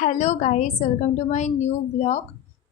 Hello guys, welcome to my new blog.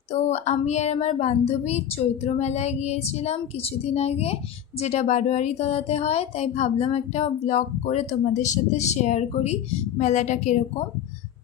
তো আমি আর আমার বান্ধবী চৈত্র মেলায় গিয়েছিলাম কিছুদিন আগে, যেটা বারোয়ারিতলাতে হয়। তাই ভাবলাম একটা ব্লগ করে তোমাদের সাথে শেয়ার করি মেলাটা কীরকম।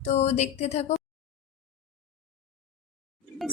তো দেখতে থাকো।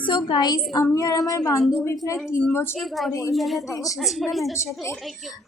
সো গাইস, আমি আর আমার বান্ধবী প্রায় 3 বছর পরে এই মেলাতে এসেছিলাম একসাথে।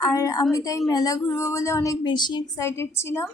আর আমি তাই মেলা ঘুরবো বলে অনেক বেশি এক্সাইটেড ছিলাম।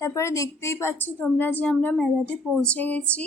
তারপরে দেখতেই পাচ্ছ তোমরা যে আমরা মেলাতে পৌঁছে গেছি।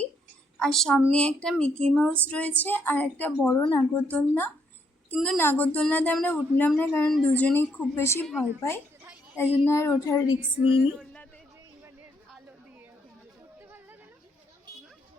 আর সামনে একটা মিকি মাউস রয়েছে আর একটা বড় নাগরদোলনা। কিন্তু নাগরদোলনাতে আমরা উঠলাম না, কারণ দুজনেই খুব বেশি ভয় পাই, তাই জন্য আর ওঠার রিস্ক নিইনি।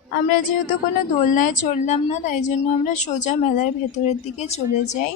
আমরা যেহেতু কোনো দোলনায় চড়লাম না, তাই জন্য আমরা সোজা মেলার ভেতরের দিকে চলে যাই।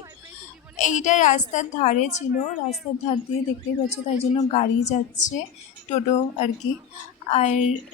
এইটা রাস্তার ধারে ছিল, রাস্তার ধার দিয়ে দেখতেই পাচ্ছ, তাই জন্য গাড়ি যাচ্ছে, টোটো আর কি। আর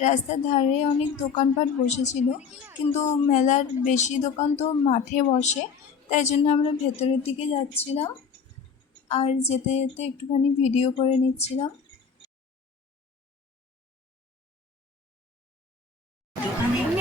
রাস্তার ধারে অনেক দোকানপাট বসেছিল, কিন্তু মেলার বেশি দোকান তো মাঠে বসে, তাই জন্য আমরা ভেতরের দিকে যাচ্ছিলাম আর যেতে যেতে একটুখানি ভিডিও করে নিচ্ছিলাম।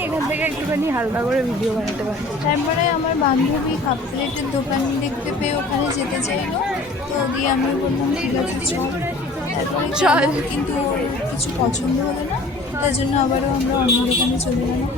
এখান থেকে একটুখানি হালকা করে ভিডিও বানাতে পারি। তারপরে আমার বান্ধবী কাপ প্লেটের দোকান দেখতে পেয়ে ওখানে যেতে চাইলো, তো দিয়ে আমি বললাম ঠিক আছে চল। তারপরে চল, কিন্তু ওর কিছু পছন্দ হলো না, তার জন্য আবারও আমরা অন্য দোকানে চলে গেলাম।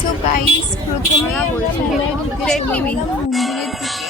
সো গাইস, প্রথমে আমরা মেলায় ঢুকে চলে গেলাম মন্দিরের দিকে,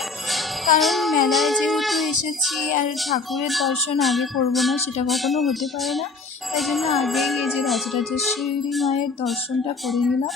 কারণ মেলায় যেহেতু এসেছি আর ঠাকুরের দর্শন আগে করবো না সেটা কখনো হতে পারে না, তাই জন্য আগেই এই যে রাজরাজেশ্বরী মায়ের দর্শনটা করে নিলাম।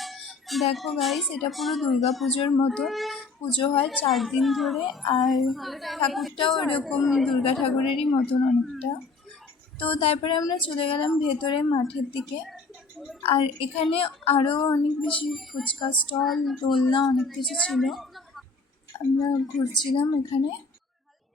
দেখো গাইস, এটা পুরো দুর্গা পুজোর মতো পুজো হয় 4 দিন ধরে, আর ঠাকুরটাও এরকম দুর্গা ঠাকুরেরই মতন অনেকটা। তো তারপরে আমরা চলে গেলাম ভেতরে মাঠের দিকে। আর এখানে আরও অনেক বেশি ফুচকা স্টল, দোলনা, অনেক কিছু ছিল। আমরা ঘুরছিলাম এখানে।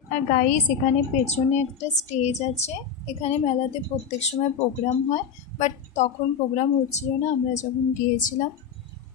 আর গাইস, এখানে পেছনে একটা স্টেজ আছে। এখানে মেলাতে প্রত্যেক সময় প্রোগ্রাম হয়, বাট তখন প্রোগ্রাম হচ্ছিল না আমরা যখন গিয়েছিলাম।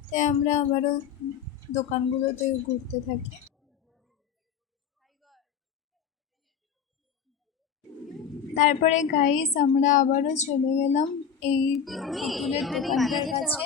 তাই আমরা আবারও দোকানগুলোতে ঘুরতে থাকি। তারপরে গাইস, আমরা আবারও চলে গেলাম এই পুতুলের দোকানটার কাছে।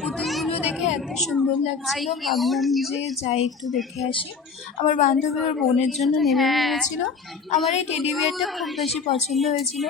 পুতুলগুলো দেখে এত সুন্দর লাগছিল, ভাবলাম যে যাই একটু দেখে আসি। আমার বান্ধবী ওর বোনের জন্য নেমে গিয়েছিল। আমার এই টেডি বিয়ারটা খুব বেশি পছন্দ হয়েছিল,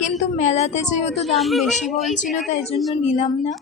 কিন্তু মেলাতে যেহেতু দাম বেশি বলছিল তাই জন্য নিলাম না।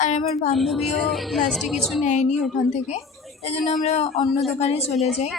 আর আমার বান্ধবীও লাস্টে কিছু নেয়নি ওখান থেকে, তাই জন্য আমরা অন্য দোকানে চলে যাই।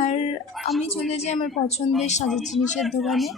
আর আমি চলে যাই আমার পছন্দের সাজার জিনিসের দোকানে।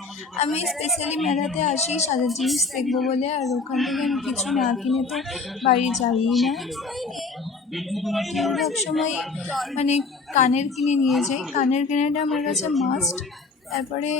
আমি স্পেশালি মেলাতে আসি সাজার জিনিস দেখবো বলে, আর ওখান থেকে আমি কিছু না কিনে তো বাড়ি যাই না। সবসময় মানে কানের কিনে নিয়ে যাই, কানের কেনাটা আমার কাছে মাস্ট। তারপরে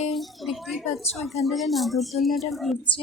দেখতেই পাচ্ছ এখান থেকে নাগরদোলনাটা ঘুরছে,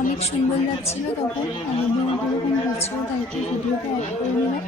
অনেক সুন্দর লাগছিল তখন নাগরদোলনাটা যখন ঘুরছিল, তাই একটু ভিডিওটা অ্যাড করে নিলাম।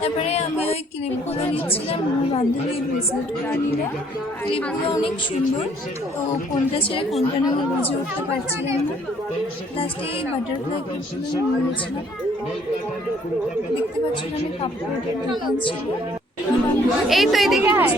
তারপরে আমি ওই ক্লিপগুলো নিচ্ছিলাম, আমার বান্ধবী এই ব্রেসলেটগুলো নিল। ক্লিপগুলো অনেক সুন্দর, তো কোনটা ছেড়ে কোনটা নেব বুঝে উঠতে পারছিলাম না। লাস্টে এই বাটারফ্লাই ক্লিপগুলো নিয়ে নিয়েছিলাম। দেখতে পাচ্ছ এখানে কাপড়ের দোকান ছিল। এই তো এদিকে আয়।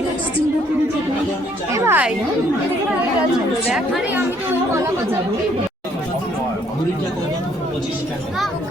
এ ভাই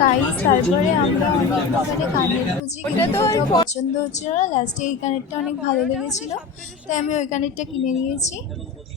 গাইস, তারপরে আমরা অনেক দোকানে কানের খুঁজি, ওটা তো আর পছন্দ হচ্ছিল না। লাস্টে এই কানেরটা অনেক ভালো লেগেছিলো, তাই আমি ওই কানেরটা কিনে নিয়েছি।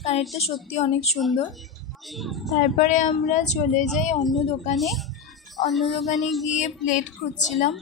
কানেরটা সত্যি অনেক সুন্দর। তারপরে আমরা চলে যাই অন্য দোকানে। অন্য দোকানে গিয়ে প্লেট খুঁজছিলাম।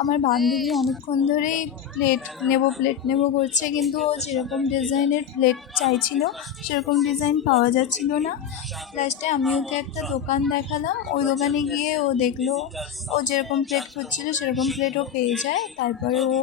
আমার বান্ধবী অনেকক্ষণ ধরেই প্লেট নেব করছে, কিন্তু ও যেরকম ডিজাইনের প্লেট চাইছিল সেরকম ডিজাইন পাওয়া যাচ্ছিল না। লাস্টে আমি ওকে একটা দোকান দেখালাম, ওই দোকানে গিয়ে ও দেখলো ও যেরকম প্লেট খুঁজছিল সেরকম প্লেট ও পেয়ে যায়। তারপরে ও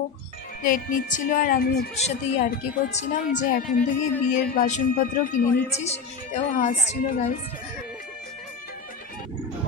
প্লেট নিচ্ছিল, আর আমি ওর সাথে ইয়ার্কি করছিলাম যে এখন থেকে বিয়ের বাসনপত্র কিনে নিচ্ছিস, তো ও হাসছিল গাইস।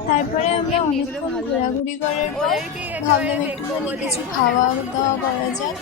তারপরে আমরা অনেকক্ষণ ঘোরাঘুরি করার পর ভাবলাম একটুখানি কিছু খাওয়া দাওয়া করা যাক,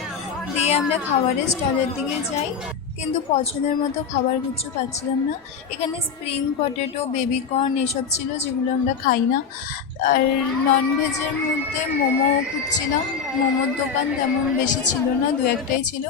দিয়ে আমরা খাবারের স্টলের দিকে যাই। কিন্তু পছন্দের মতো খাবার কিছু পাচ্ছিলাম না। এখানে স্প্রিং পটেটো, বেবিকর্ন এসব ছিল যেগুলো আমরা খাই না। আর ননভেজের মধ্যে মোমো খুঁজছিলাম, মোমোর দোকান তেমন বেশি ছিল না, 2-1টাই ছিল।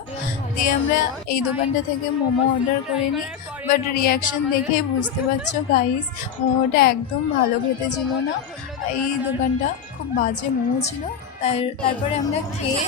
দিয়ে আমরা এই দোকানটা থেকে মোমো অর্ডার করে নিই, বাট রিয়াকশান দেখেই বুঝতে পারছো গাইস, মোমোটা একদম ভালো খেতে ছিল না। এই দোকানটা খুব বাজে মোমো ছিল। তারপরে আমরা খেয়ে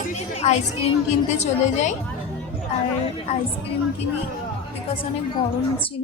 আইসক্রিম কিনতে চলে যাই। আর আইসক্রিম কিনি বিকজ অনেক গরম ছিল,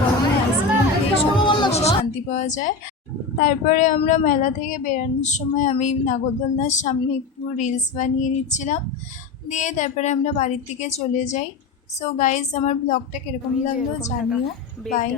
গরমে আইসক্রিম খেয়ে সব বেশি শান্তি পাওয়া যায়। তারপরে আমরা মেলা থেকে বেরানোর সময় আমি নাগরদোলনার সামনে একটু রিলস বানিয়ে নিচ্ছিলাম, দিয়ে তারপরে আমরা বাড়ির দিকে চলে যাই। সো গাইজ, আমার ব্লগটা কীরকম লাগলো জানিও। বাই।